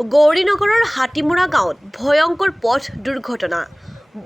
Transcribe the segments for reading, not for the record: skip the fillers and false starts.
গৌৰীনগৰৰ হাতীমৰা গাঁৱত ভয়ংকৰ পথ দুৰ্ঘটনা।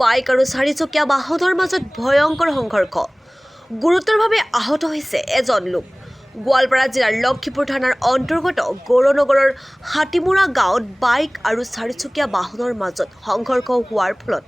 বাইক আৰু চাৰিচকীয়া বাহনৰ মাজত ভয়ংকৰ সংঘৰ্ষ। গুৰুতৰভাৱে আহত হৈছে এজন লোক। গোৱালপাৰা জিলাৰ লক্ষীপুৰ থানাৰ অন্তৰ্গত গৌৰনগৰৰ হাতীমৰা গাঁৱত বাইক আৰু চাৰিচকীয়া বাহনৰ মাজত সংঘৰ্ষ হোৱাৰ ফলত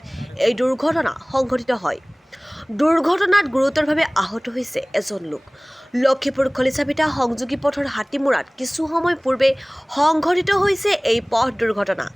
এই দুৰ্ঘটনা সংঘটিত হয়। দুৰ্ঘটনাত গুৰুতৰভাৱে আহত হৈছে এজন লোক। লক্ষীপুৰ খলিচাবিটা সংযোগী পথৰ হাতীমূৰাত কিছু সময় পূৰ্বে সংঘটিত হৈছে এই পথ দুৰ্ঘটনা।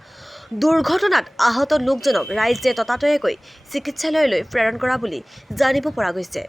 দুৰ্ঘটনাত আহত লোকজনক ৰাইজে ততাতৈয়াকৈ চিকিৎসালয়লৈ প্ৰেৰণ কৰা বুলি জানিব পৰা গৈছে।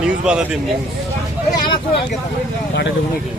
নিউজ বাধা দিন নিউজ পাঠিয়ে দেবো নাকি?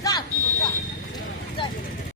Stop!